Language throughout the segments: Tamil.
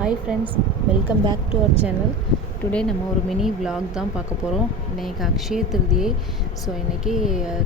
Hi friends, welcome back to our channel. Today நம்ம ஒரு மினி vlog தான் பார்க்க போகிறோம். இன்றைக்கி அக்ஷய திருதியை. ஸோ இன்றைக்கி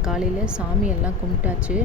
காலையில் சாமி எல்லாம் கும்பிட்டாச்சு.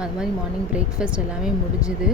அது மாதிரி மார்னிங் பிரேக்ஃபாஸ்ட் எல்லாமே முடிஞ்சுது.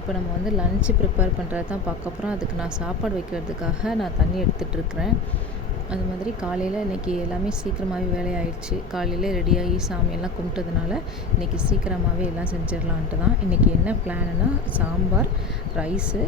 இப்போ நம்ம வந்து லன்ச்சு ப்ரிப்பேர் பண்ணுறது தான் பார்க்க போகிறோம். அதுக்கு நான் சாப்பாடு வைக்கிறதுக்காக நான் தண்ணி எடுத்துகிட்ருக்கிறேன். அது மாதிரி காலையில் இன்றைக்கி எல்லாமே சீக்கிரமாகவே வேலையாயிடுச்சு. காலையில் ரெடியாகி சாமியெல்லாம் கும்பிட்டதுனால இன்றைக்கி சீக்கிரமாகவே எல்லாம் செஞ்சிடலான்ட்டு தான். இன்றைக்கி என்ன பிளானுன்னா சாம்பார், ரைஸு,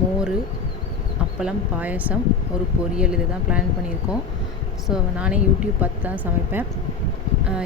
மோர், அப்பளம், பாயசம், ஒரு பொரியல், இது தான் பிளான் பண்ணியிருக்கோம். ஸோ நானே யூடியூப் பார்த்து தான் சமைப்பேன்.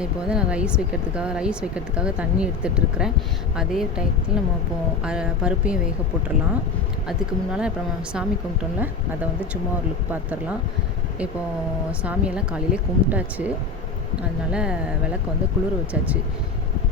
இப்போ வந்து நான் ரைஸ் வைக்கிறதுக்காக தண்ணி எடுத்துகிட்ருக்கிறேன். அதே டைத்தில் நம்ம இப்போது பருப்பையும் வேக போட்டுடலாம். அதுக்கு முன்னால் இப்போ நம்ம சாமி கும்பிட்டோம்ல, அதை வந்து சும்மா ஒரு லுக் பார்த்துடலாம். இப்போது சாமியெல்லாம் காலையிலே கும்பிட்டாச்சு. அதனால் விளக்கு வந்து குளிர வச்சாச்சு.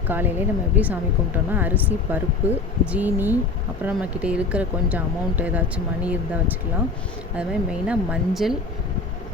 காலையிலே நம்ம எப்படி சாமி கும்பிட்டோம்னா அரிசி, பருப்பு, ஜீனி, அப்புறம் நம்மக்கிட்ட இருக்கிற கொஞ்சம் அமௌண்ட் ஏதாச்சும் மணி இருந்தால் வச்சுக்கலாம். அது மாதிரி மெயினாக மஞ்சள்,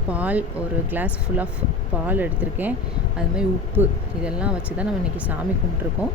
பால், ஒரு கிளாஸ் ஃபுல் ஆஃப் பால் எடுத்திருக்கேன். அது மாதிரி உப்பு, இதெல்லாம் வச்சு தான் நம்ம இன்றைக்கி சாமி கும்பிட்ருக்கோம்.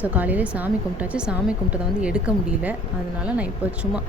ஸோ காலையிலே சாமி கும்பிட்டாச்சு. சாமி கும்பிட்டதை வந்து எடுக்க முடியல. அதனால நான் இப்போ சும்மா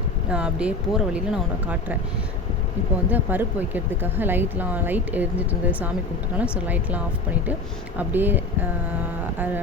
அப்படியே போகிற வழியில் நான் உன்னை காட்டுறேன். இப்போ வந்து பருப்பு வைக்கிறதுக்காக லைட் எரிஞ்சிட்டு இருந்தது சாமி கும்பிட்டனால. ஸோ லைட்லாம் ஆஃப் பண்ணிவிட்டு அப்படியே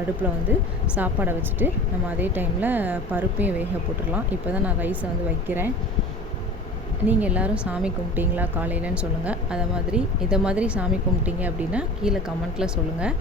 அடுப்பில் வந்து சாப்பாடை வச்சுட்டு நம்ம அதே டைமில் பருப்பையும் வேக போட்டுடலாம். இப்போ தான் நான் ரைஸை வந்து வைக்கிறேன். நீங்கள் எல்லோரும் சாமி கும்பிட்டீங்களா காலையிலன்னு சொல்லுங்கள். இதை மாதிரி சாமி கும்பிட்டீங்க அப்படின்னா கீழே கமெண்ட்டில் சொல்லுங்கள்.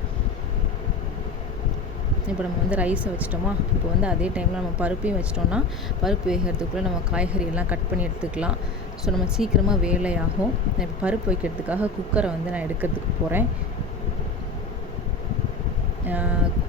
இப்போ நம்ம வந்து ரைஸை வச்சிட்டோமா, இப்போ வந்து அதே டைமில் நம்ம பருப்பையும் வச்சிட்டோம்னா பருப்பு வேகிறதுக்குள்ளே நம்ம காய்கறி எல்லாம் கட் பண்ணி எடுத்துக்கலாம். ஸோ நம்ம சீக்கிரமாக வேலையாகும். நான் இப்போ பருப்பு வைக்கிறதுக்காக குக்கரை வந்து நான் எடுக்கிறதுக்கு போகிறேன்.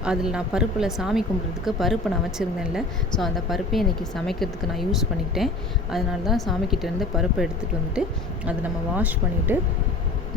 அதில் நான் பருப்பில் சாமி கும்பிட்றதுக்கு பருப்பு நான் வச்சுருந்தேன்ல, ஸோ அந்த பருப்பையும் இன்றைக்கி சமைக்கிறதுக்கு நான் யூஸ் பண்ணிக்கிட்டேன். அதனால தான் சாமிக்கிட்டேருந்து பருப்பை எடுத்துகிட்டு வந்துட்டு அதை நம்ம வாஷ் பண்ணிவிட்டு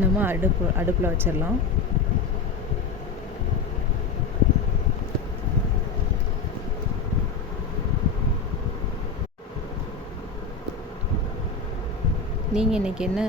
நம்ம அடுப்பில் வச்சிடலாம். நீங்கள் இன்றைக்கி என்ன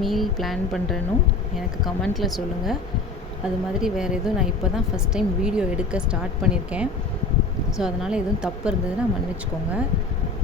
மீல் பிளான் பண்ணுறேன்னு எனக்கு கமெண்ட்டில் சொல்லுங்கள். அது மாதிரி வேறு எதுவும் நான் இப்போ தான் ஃபஸ்ட் டைம் வீடியோ எடுக்க ஸ்டார்ட் பண்ணியிருக்கேன். ஸோ அதனால் எதுவும் தப்பு இருந்ததுன்னா மன்னிச்சுக்கோங்க.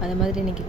அது மாதிரி இன்றைக்கி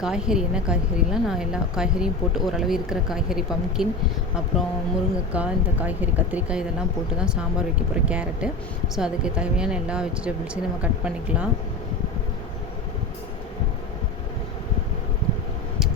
என்ன காய்கறிலாம் நான் எல்லா காய்கறியும் போட்டு ஓரளவு இருக்கிற காய்கறி, பம்கின், அப்புறம் முருங்கைக்காய், இந்த காய்கறி கத்திரிக்காய், இதெல்லாம் போட்டு தான் சாம்பார் வைக்க போகிறேன். கேரட்டு. ஸோ அதுக்கு தேவையான எல்லா வெஜிடபிள்ஸையும் நம்ம கட் பண்ணிக்கலாம்.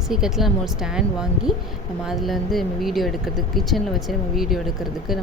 சீக்கிரத்தில் நம்ம ஒரு ஸ்டாண்ட் வாங்கி நம்ம அதில் வந்து நம்ம வீடியோ எடுக்கிறதுக்கு, கிச்சனில் வச்சு நம்ம வீடியோ எடுக்கிறதுக்கு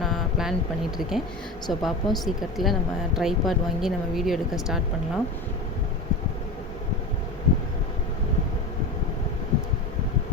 நான் பிளான் பண்ணிகிட்ருக்கேன். ஸோ பார்ப்போம், சீக்கிரத்தில் நம்ம ட்ரைபாட் வாங்கி நம்ம வீடியோ எடுக்க ஸ்டார்ட் பண்ணலாம்.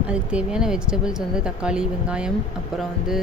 அதுக்கு தேவையான வெஜிடபிள்ஸ் வந்து தக்காளி, வெங்காயம், அப்புறம் வந்து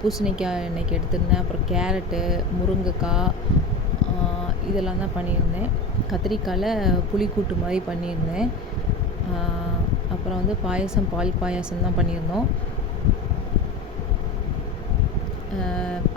பூசணிக்காய் இன்றைக்கி எடுத்திருந்தேன். அப்புறம் கேரட்டு, முருங்கைக்காய், இதெல்லாம் தான் பண்ணியிருந்தேன். கத்திரிக்காயில் புளிக்கூட்டு மாதிரி பண்ணியிருந்தேன். அப்புறம் வந்து பாயசம், பால் பாயாசம் தான் பண்ணியிருந்தோம்.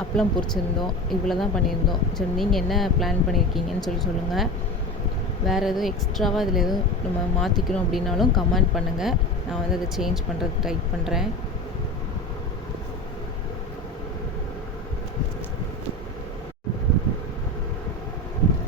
அப்பளம் பொரிச்சிருந்தோம். இவ்வளோ தான் பண்ணியிருந்தோம். சரி, நீங்கள் என்ன பிளான் பண்ணியிருக்கீங்கன்னு சொல்லுங்கள். வேறு எதுவும் எக்ஸ்ட்ராவாக இதில் எதுவும் நம்ம மாற்றிக்கணும் அப்படின்னாலும் கமெண்ட் பண்ணுங்கள். நான் வந்து அதை சேஞ்ச் பண்ணுறதுக்கு ட்ரை பண்ணுறேன்.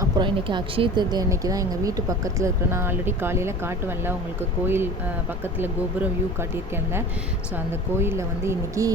அப்புறம் இன்றைக்கி அக்ஷய திருதியை அன்றைக்கி தான் எங்கள் வீட்டு பக்கத்தில் இருக்கிற, நான் ஆல்ரெடி காலையில் காட்டுவேன்ல உங்களுக்கு, கோயில் பக்கத்தில் கோபுரம் வியூ காட்டியிருக்கேன்ல. ஸோ அந்த கோயிலில் வந்து இன்றைக்கி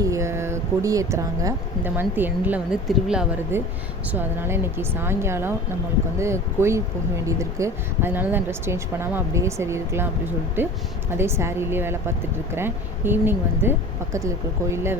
கொடி ஏற்றுறாங்க. இந்த மந்த் எண்டில் வந்து திருவிழா வருது. ஸோ அதனால் இன்றைக்கி சாயங்காலம் நம்மளுக்கு வந்து கோயிலுக்கு போக வேண்டியது இருக்குது. அதனால தான் ட்ரெஸ் சேஞ்ச் பண்ணாமல் அப்படியே சரி இருக்கலாம் அப்படின்னு சொல்லிட்டு அதே சாரியிலே வேலை பார்த்துட்ருக்குறேன். ஈவினிங் வந்து பக்கத்தில் இருக்கிற கோயிலில்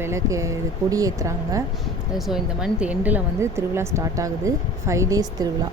இது கொடி ஏற்றுறாங்க. ஸோ இந்த மந்த் எண்டில் வந்து திருவிழா ஸ்டார்ட் ஆகுது. 5 days திருவிழா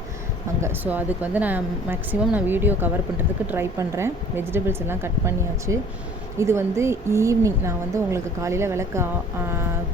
அங்கே. ஸோ அதுக்கு வந்து நான் மேக்ஸிமம் வீடியோ கவர் பண்ணுறதுக்கு ட்ரை பண்ணுறேன். வெஜிடபிள்ஸ் எல்லாம் கட் பண்ணியாச்சு. இது வந்து ஈவினிங் நான் வந்து உங்களுக்கு காலையில் விளக்கு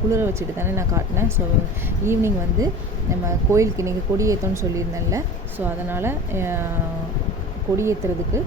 குளிர வச்சுட்டு தானே நான் காட்டினேன். ஸோ ஈவினிங் வந்து நம்ம கோயிலுக்கு இன்றைக்கி கொடியேற்றோன்னு சொல்லியிருந்தேன்ல. ஸோ அதனால் கொடியேற்றுறதுக்கு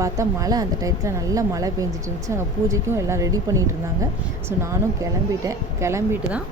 பார்த்தா மழை, அந்த டயத்தில் நல்லா மழை பெஞ்சிட்டு இருந்துச்சு. அங்கே பூஜைக்கும் எல்லாம் ரெடி பண்ணிகிட்டு இருந்தாங்க. ஸோ நானும் கிளம்பிட்டு தான்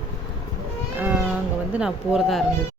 அங்கே வந்து நான் போகிறதா இருந்தது.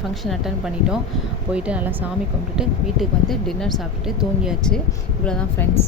ஃபங்க்ஷன் அட்டன் பண்ணிட்டோம். போயிட்டு நல்லா சாமி கும்பிட்டுட்டு வீட்டுக்கு வந்து டின்னர் சாப்பிட்டுட்டு தூங்கியாச்சு. இவ்வளோ தான் friends.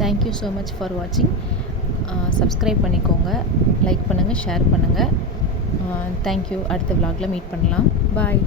Thank you so much for வாட்சிங். சப்ஸ்கிரைப் பண்ணிக்கோங்க, லைக் பண்ணுங்கள், ஷேர் பண்ணுங்கள். தேங்க்யூ. அடுத்த vlogல மீட் பண்ணலாம். பாய்.